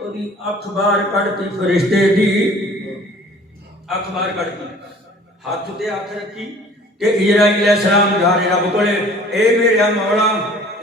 وہی اکھ باہر کڈتی، فرشتے دی اکھ باہر کڈتی، ہاتھ تے ہاتھ رکھی کہ اسرائیل علیہ السلام جا رہے رب کولے، اے میرا مولا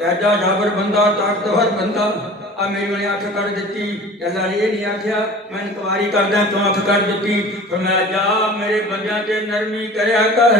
ایڈا جابر بندہ، طاقتور بندہ، آ میری نے اکھ کڈ دتی۔ اللہ نے یہ نہیں آکھیا میں انکوائری کردا تو اکھ کڈ دتی، فرمایا جا میرے بندیاں تے نرمی کریا کر،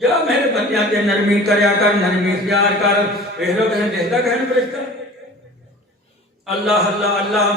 جا میرے بندیاں تے نرمی کریا کر، نرمی اختیار کر۔ ویکھ لو کسے دیکھدا کہن فرشتہ، اللہ اللہ اللہ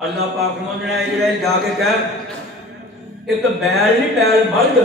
اللہ پاک موجنا اسرائیل جا کے کہہ ایک بیل نہیں، بیل بلد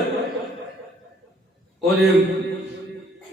او دے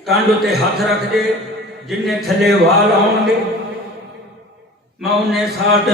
کانڈ تے ہاتھ رکھ دے، جنہیں تھلے وال آؤں گے میں انہیں ساتھ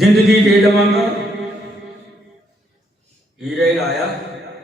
زندگی دے دوں گا۔ اسرائیل آیا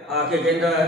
آ کے کہندا ہے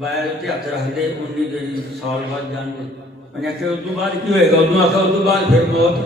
بیل تے ہاتھ رکھ دے، 19 سال بعد جان دے۔ میں نے کہا ادو بعد کی ہوئے گا؟ ادو آخا ادو بعد پھر موت۔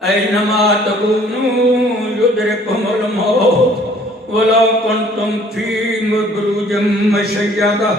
اینما تکونوا یدرککم الموت ولو کنتم فی بروج مشیدہ۔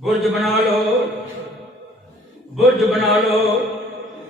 برج بنا لو، برج بنا لو،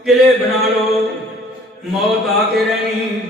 قلعے بنا لو، موت آ کے رہنی۔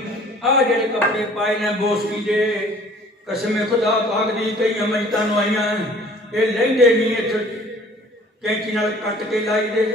آ جڑے کپڑے پائے نے بوسکی دے، قسم خدا پاک دی کئی امجتاں نو آئیاں یہ لیندے نہیں اتھے کینچی نال کٹ کے لائی دے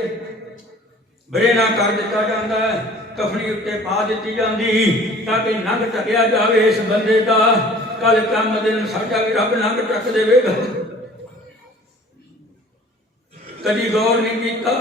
برینا کر دیتا جاندا ہے، کفنی اتے پا دیتی جاندی تاکہ ننگ ٹکیا جاوے اس بندے دا، کل قیامت دن ساڈا بھی رب ننگ ٹک دے گا۔ کدی غور نہیں کیتا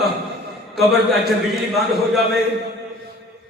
قبر کا اچھا بجلی بند ہو جاوے،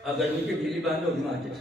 اگر نیچے بجلی بند ہو جائے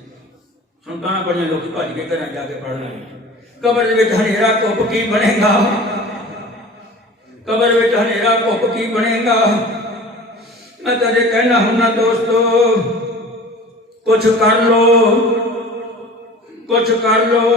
سنتانا پڑھنے لوگ بھج کے گھر جا کے پڑھ لیں۔ قبر دے وچ ہنیرا کپ کی بنے گا، قبر وچ ہنیرا کپ کی بنے گا۔ میں تجھے کہنا ہونا دوستو کچھ کر لو، کچھ کر لو،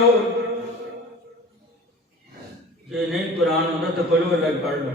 جے نہیں قرآن ہوتا تو پڑھو اللہ پڑھ لو،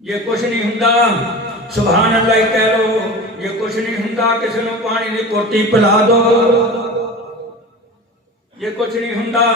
یہ کچھ نہیں ہوندا سبحان اللہ کہہ لو، یہ کچھ نہیں ہوندا کسی نو پانی دی کوٹی پلا دو، یہ کچھ نہیں ہوندا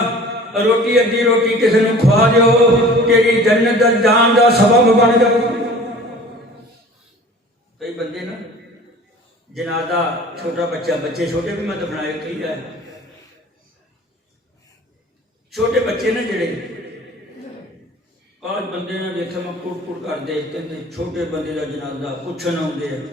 روٹی ادھی روٹی کسی نو کھوا دیو تیری جنت جان دا سبب بن جاؤ۔ کئی بندے نا جنازہ چھوٹا بچہ، بچے چھوٹے بھی میں دفنائے کئی ہے، چھوٹے بچے نا جڑے آج بندے نے دیکھا میں کٹ کٹ کر دیکھتے ہیں چھوٹے بندے کا جنازہ پوچھن آتے ہیں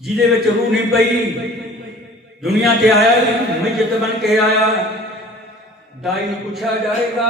جہدے وچ روح نہیں پئی، دنیا تے آیا میت بن کے آیا، دائی نے پوچھا جائے گا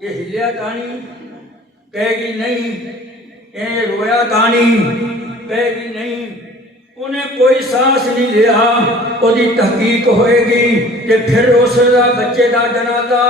یہ ہلیا کہانی، کہے گی نہیں، یہ رویا کہانی، کہے گی نہیں، انہیں کوئی سانس نہیں لیا، وہ دی تحقیق ہوئے گی کہ پھر اس دا بچے دا جنازہ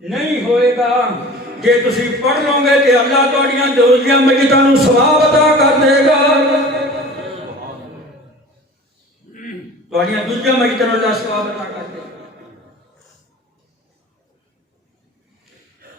نہیں ہوئے گا۔ جے تسی پڑھ لو گے کہ اللہ تہاڈیاں دوسریاں میتاں نوں ثواب عطا کر دے گا، تہاڈیاں دوسریاں میتاں نوں اللہ ثواب عطا کر دے گا۔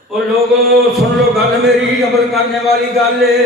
اور لوگوں سن لو گل میری، عمل کرنے والی گل ہے،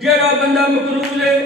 جیڑا بندہ مقروض ہے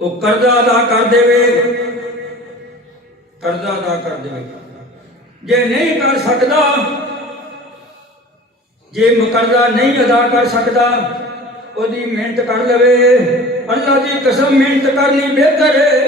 وہ قرضہ ادا کر دے، قرضہ ادا کر دے، جے نہیں کر سکتا، جے قرضہ نہیں ادا کر سکتا وہ دی محنت کر لے، اللہ دی قسم محنت کرنی بہتر ہے،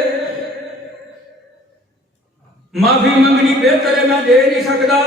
معافی منگنی بہتر ہے۔ میں دے نہیں سکتا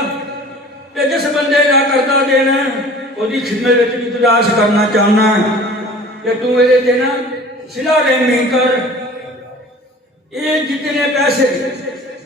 کہ جس بندے کا قرضہ دینا وہ دی خدمت وچ گزارش کرنا چاہنا کہ تو یہ دینا صلہ رحمی کر، یہ جتنے پیسے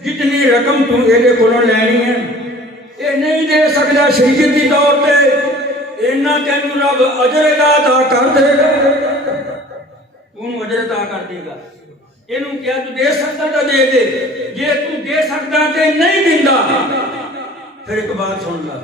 جتنی رقم تو یہ کولوں لینی ہے یہ نہیں دے سکتا شریعت دی طور پہ، اینا تینوں رب اجر عطا کر دے گا، تینوں اجر عطا کر دے گا۔ اینوں کیا تو دے سکتا تو دے دے، جے تو دے سکتا تے نہیں دیندا پھر ایک بات سن لا،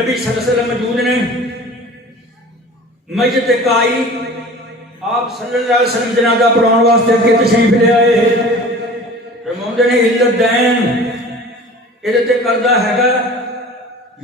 نبی صلی اللہ علیہ وسلم موجود نے، میت کائی آپ صلی اللہ علیہ وسلم جنازہ پڑھاؤن واسطے اگے تشریف لے آئے، فرماؤندے نے علت دین یہ تے قرضہ ہے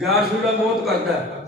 یا رسول اللہ بہت قرضہ ہے،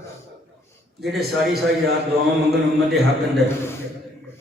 جڑے ساری ساری رات دعا منگن امت دے حق اندر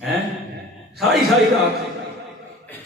ہیں، ساری ساری رات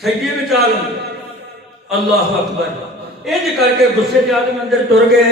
سجدے میں چال اللہ اکبر انج کر کے غصے کے آدم اندر تر گئے،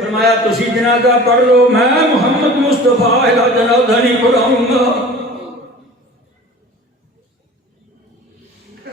فرمایا تسی جنازہ پڑھ لو، میں محمد مصطفیٰ الا جنازہ نہیں پڑھاؤں گا۔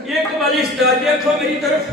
ایک بالشتہ دیکھو میری طرف،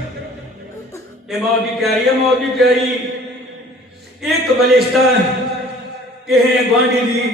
یہ موت دی تیاری ہے، موت دی تیاری، ایک بالشتہ کہیں گوانڈی دی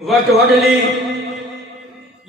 وٹ وڈ لی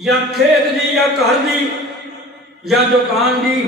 یا کھیت دی یا گھر دی یا دکان دی،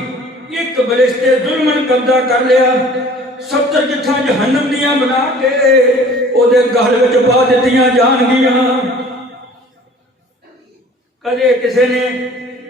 ایک بلشتے ظلمن قبضہ کر لیا، 70 جتھاں جہنم دیاں بنا کے او دے گھر وچ پا دتیاں جان گیاں۔ کدے کسے نے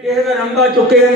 کسے دا رنبا چکے،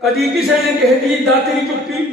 کدی کسے نے کسے دی داتری چکی،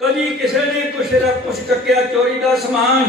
کدی کسے نے کسے دا کچھ چکیا چوری دا سامان۔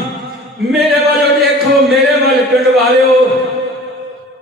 میرے والو دیکھو، میرے والے پنڈ والو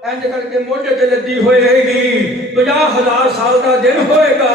اینج کر کے موٹے تے لدی ہوئے گی، 50,000 سال دا دن ہوئے گا،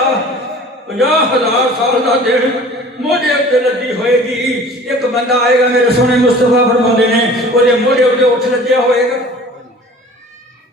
50,000 سال دا دن موٹے تے لدی ہوئے گی۔ ایک بندہ آئے گا میرے سونے مصطفیٰ فرماندے نے وہ دے موٹے تے اٹھ لدیا ہوئے گا،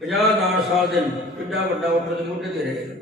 50,000 سال دن کڈا بڑا اٹھ تے موٹے تے رہے گا۔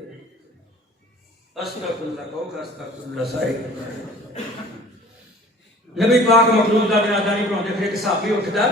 استغفراللہ کہو کہ استغفراللہ سارے نبی پاک مخلوق دا جنازہ نہیں پڑھاتے پھر ایک صحابی اٹھتا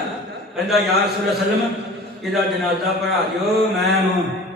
کہندا یا رسول اللہ صلی اللہ علیہ وسلم یہ جنازہ پڑھا دیو میں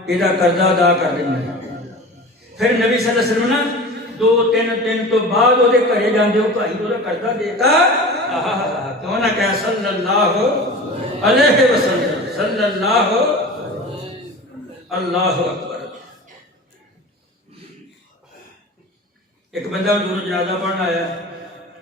یہ قرضہ ادا کر دینا پھر نبی صلی اللہ علیہ وسلم نا 2-3 دن تو بعد وہ گھرے جاندے ہو بھائی وہ قرضہ دیتا کیوں نہ کہہ صلی اللہ علیہ وسلم صلی اللہ اکبر ایک بندہ دور جنازہ پڑھنا آیا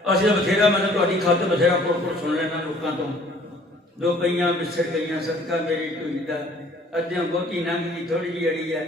اسی بتھیرا میں تہاڈی خاطر بتھیرا کوڑ سن لینا لوکاں تو دو پئیاں بسر گئیاں صدقہ میری ٹوئی دا ادھیاں بہتی ننگ جی تھوڑی جی اڑی ہے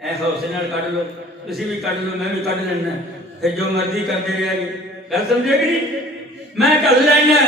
اے حوصلے نال کڈ لو تسی بھی کڈ لو میں بھی کڈ لینا پھر جو مرضی کرتے رہا جی گل سمجھے کہ نہیں میں کڈ لینا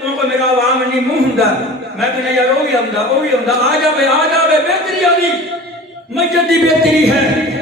کیونکہ میرا عوام نہیں منہ ہوندا میں کہنا یار وہ بھی آوندا آ جاوے بہتری آدھی مسجد دی بہتری ہے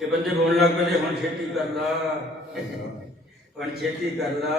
یہ بندے بولن لگ پے ہن چھیتی کر لا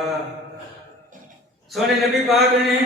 سونے نبی پاک نے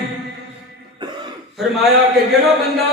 فرمایا کہ جڑا بندہ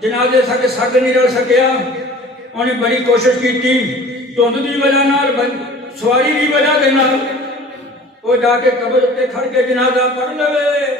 جنازے سگ نہیں رل سکیا انہیں بڑی کوشش کی دھند کی وجہ نال سواری کی وجہ دے نال وہ جا کے قبر تے کھڑ کے جنازہ پڑھ لے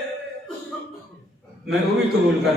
میں وہ بھی قبول کر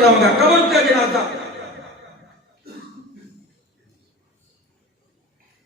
لوں گا قبر تے جنازہ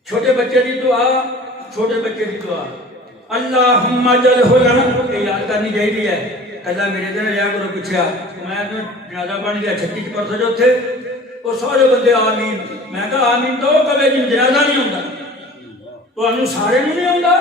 چھوٹے بچے کی دعا اللہم اجعلہ لنا یہ یاد کرنی چاہیے ہے اللہ میرے دن رہا کرو پوچھا میں جنازہ بن گیا 36 پرسوں جو تھے وہ سارے بندے آمین میں کہا آمین تو کبھی جن جنازہ نہیں ہوتا تو انہوں سارے نہیں ہوتا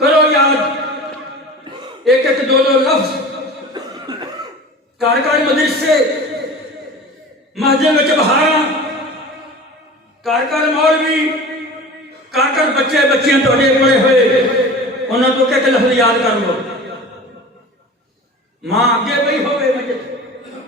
کرو یاد ایک دو لفظ کار مدرسے مسجد میں بہاراں کار مولوی کار بچے بچیاں توڑے پڑے ہوئے انہوں تو کہ لفظ یاد کر لو ماں آگے بھئی ہوئے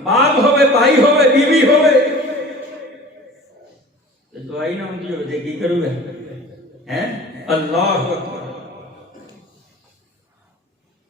باپ ہوئے بھائی ہوئے بیوی ہوئے دعائی نہ ہوتی ہوئے کی کرو ہے اللہ اکبر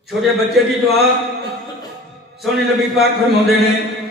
چھوٹے بچے کی دعا سونے نبی پاک فرماتے ہیں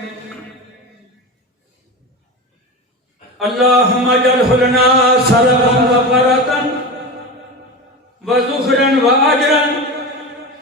اللہم اجعلہ لنا سلما وفرتا وذخرا واجرا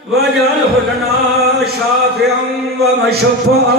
واجعلہ لنا شافعا ومشفعا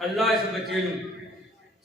اللہ اس بچے نے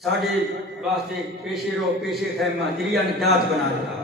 ساڑھے واسطے پیشے رو پیشے خیمہ دریہ نجات بنا دیا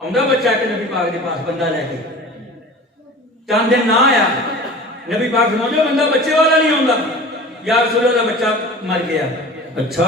اندھا بچہ کہ نبی پاک کے پاس بندہ لے کے چاند دن نہ آیا نبی پاک سے موجود بندہ بچے والا نہیں ہوندہ یا رسول اللہ بچہ مر گیا اچھا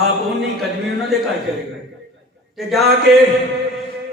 آپ انہی قدمی انہوں نے کر چلے گئے تے جا کے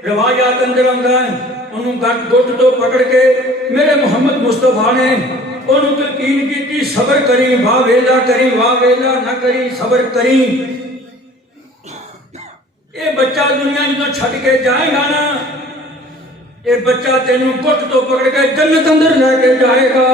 روایات اندر آنگا انہوں گھٹ تو پکڑ کے میرے محمد مصطفیٰ نے انہوں تلقین کی تھی صبر کریں واہ ویلا نہ کریں صبر کریں اے بچہ دنیا جو چھٹ کے جائے گا نا اے بچہ تینوں گھٹ تو پکڑ کے جنت اندر لے کے جائے گا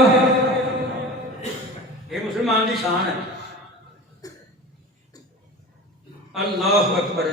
یہ مسلمان کی شان ہے اللہ اکبر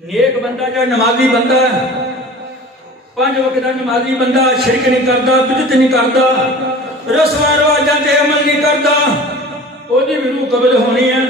نیک بندہ جو نمازی بندہ ہے 5 وقت کا نمازی بندہ شرک نہیں کرتا بدعت نہیں کرتا رسم رواجاں تے عمل نہیں کرتا وہ دی بھی روح قبض ہونی ہے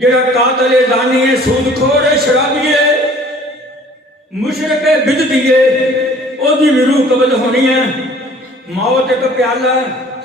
جڑا قاتل زانی ہے سود خور ہے شرابی ہے مشرک ہے بدعتی ہے وہ دی بھی روح قبض ہونی ہے موت ایک پیالہ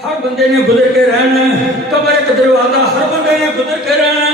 ہر بندے نے گزر کے رہنا قبر ایک دروازہ ہر بندے نے گزر کے رہنا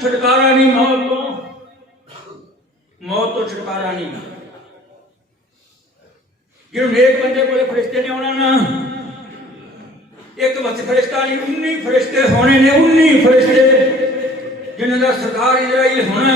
چھٹکارا نہیں موت تو چھٹکارا نہیں جنہوں ایک بندے کو فرشتے نے ہونا نا ایک وقت فرشتہ نہیں 19 فرشتے ہونے نے 19 فرشتے جنہوں کا سرکار اسرائیل ہونا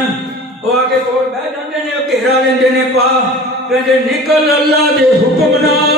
وہ آگے کول بہ جاندے نے گھیرا لیندے نے پا کہندے نکل اللہ دے حکم نال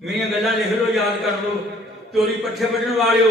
میری گلا لکھ لو یاد کر لو چوری پٹھے بٹن والے ہو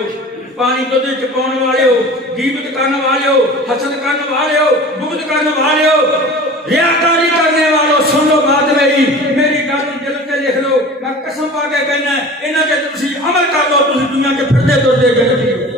پانی دودھ چپاؤن والے ہو غیبت کرنے والے ہو حسد کرنے والے ہو بغض کرنے والے ہو ریاکاری کرنے والوں سن لو بات میری گل دل تے لکھ لو میں قسم پا کے کہنا انہاں تے تسی عمل کر لو تسی دنیا کے پھردے تردے جنت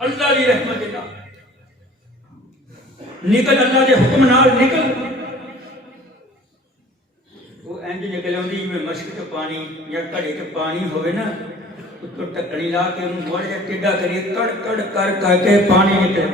اللہ دی رحمت نال نکل اللہ دے حکم نال نکل وہ انج ਨਿਕਲ ਆਉਂਦੀ ਜਿਵੇਂ ਮਸ਼ਕ 'ਚ ਪਾਣੀ ਜਾਂ ਘੜੇ 'ਚ ਪਾਣੀ ਹੋਵੇ ਨਾ, ਉੱਤੋਂ ਢੱਕਣੀ ਲਾ ਕੇ ਉਹਨੂੰ ਮਾੜਾ ਜਿਹਾ ਟੇਢਾ ਕਰੀਏ, ਕੜ ਕੜ ਕਰ ਕਰਕੇ ਪਾਣੀ ਨਿਕਲੇ।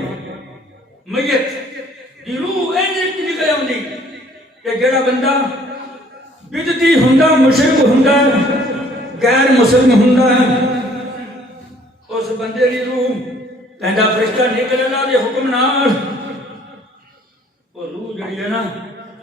ਮਈਤ ਦੀ ਰੂਹ ਇੰਝ ਨਿਕਲ ਆਉਂਦੀ। ਤੇ ਜਿਹੜਾ ਬੰਦਾ ਬਿਦਤੀ ਹੁੰਦਾ, ਮੁਸ਼ਰਿਕ ਹੁੰਦਾ, ਗੈਰ ਮੁਸਲਮ ਹੁੰਦਾ, ਉਸ ਬੰਦੇ ਦੀ ਰੂਹ ਕਹਿੰਦਾ ਫਰਿਸ਼ਤਾ ਨਿਕਲ ਅੱਲਾਹ ਦੇ ਹੁਕਮ ਨਾਲ। ਉਹ ਰੂਹ ਜਿਹੜੀ ਹੈ ਨਾ,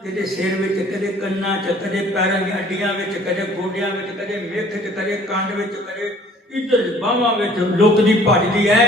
ਕਦੇ ਸਿਰ ਵਿੱਚ, ਕਦੇ ਕੰਨਾਂ 'ਚ, ਕਦੇ ਪੈਰਾਂ ਦੀਆਂ ਅੱਡੀਆਂ ਵਿੱਚ, ਕਦੇ ਗੋਡਿਆਂ ਵਿੱਚ, ਕਦੇ ਮਿੱਖ 'ਚ, ਕਦੇ ਕੰਡ ਵਿੱਚ, ਕਦੇ ਇੱਧਰ ਬਾਹਾਂ ਵਿੱਚ ਲੁਕਦੀ ਭੱਜਦੀ ਹੈ।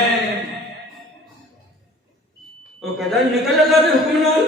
ਉਹ ਕਹਿੰਦਾ ਨਿਕਲ ਅੱਲਾਹ ਦੇ ਹੁਕਮ ਨਾਲ।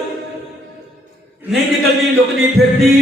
ਨਹੀਂ ਨਿਕਲਦੀ, ਲੁਕਦੀ ਫਿਰਦੀ।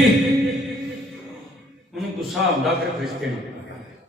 ਉਹਨੂੰ ਗੁੱਸਾ ਆਉਂਦਾ ਫਿਰ ਫਰਿਸ਼ਤੇ ਨੂੰ,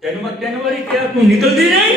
ਤੈਨੂੰ ਮੈਂ 3 ਵਾਰੀ ਕਿਹਾ ਤੂੰ ਨਿਕਲਦੀ ਨਹੀਂ।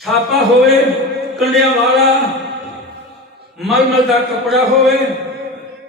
ਛਾਪਾ ਹੋਵੇ ਕੰਡਿਆਂ ਵਾਲਾ, ਮਲਮਲ ਦਾ ਕੱਪੜਾ ਹੋਵੇ,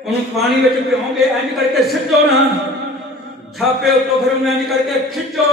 ਉਹਨੂੰ ਪਾਣੀ ਵਿੱਚ ਭਿਓਂਗੇ, ਇੰਝ ਕਰਕੇ ਸਿੱਟੋ ਨਾ ਛਾਪੇ ਉੱਤੋਂ, ਫਿਰ ਉਹਨੂੰ ਇੰਝ ਕਰਕੇ ਖਿੱਚੋ,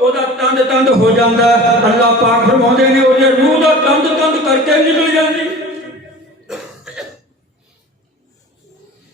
ਉਹਦਾ ਤੰਦ ਤੰਦ ਹੋ ਜਾਂਦਾ। ਅੱਲਾਹ ਪਾਕ ਫਰਮਾਉਂਦੇ ਨੇ ਉਹਦੇ ਰੂਹ ਦਾ ਤੰਦ ਤੰਦ ਕਰਕੇ ਨਿਕਲ ਜਾਂਦੀ।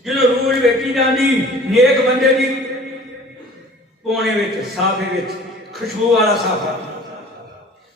ਜਦੋਂ ਰੂਹ ਵੇਖੀ ਜਾਂਦੀ ਨੇਕ ਬੰਦੇ ਦੀ ਪੋਣੇ ਵਿੱਚ, ਸਾਫੇ ਵਿੱਚ, ਖੁਸ਼ਬੂ ਵਾਲਾ ਸਾਫਾ,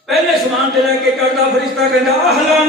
ਪਹਿਲੇ ਸਮਾਨ ਤੇ ਲੈ ਕੇ ਚੜਦਾ ਫਰਿਸ਼ਤਾ ਕਹਿੰਦਾ ਅਹਲਨ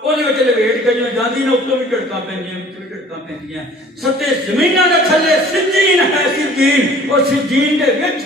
ਉਹਦੇ ਵਿੱਚ ਲਵੇਟ ਕੇ ਜਿਵੇਂ ਜਾਂਦੀ ਨਾ, ਉੱਤੋਂ ਵੀ ਝੜਕਾਂ ਪੈਂਦੀਆਂ, ਵਿੱਚ ਵੀ ਝੜਕਾਂ ਪੈਂਦੀਆਂ। 7 ਜ਼ਮੀਨਾਂ ਦੇ ਥੱਲੇ ਸਿੱਜੀਨ ਹੈ, ਸਿੱਜੀਨ। ਉਹ ਸਿੱਜੀਨ ਦੇ ਵਿੱਚ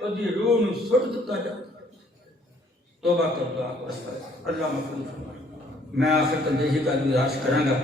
ਉਹਦੀ ਰੂਹ ਨੂੰ ਸੁੱਟ ਦਿੱਤਾ ਜਾਂਦਾ। ਤੋਬਾ ਕਰ ਅੱਲਾਹ ਮਫੂਜ਼ ਫਰਮਾਏ। ਮੈਂ ਆਖਰ ਤੱਕ ਇਹੀ ਗੱਲ ਗੁਜ਼ਾਰਿਸ਼ ਕਰਾਂਗਾ,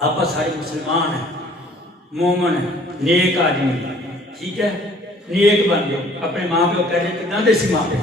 ਆਪਾਂ ਸਾਰੇ ਮੁਸਲਮਾਨ ਹੈ, ਮੂਮਨ ਹੈ, ਨੇਕ ਆਦਮੀ, ਠੀਕ ਹੈ, ਨੇਕ ਬਣ ਜਾਓ। ਆਪਣੇ ਮਾਂ ਪਿਓ ਕਹਿੰਦੇ ਕਿੱਦਾਂ ਦੇ ਸੀ, ਮਾਂ ਪਿਓ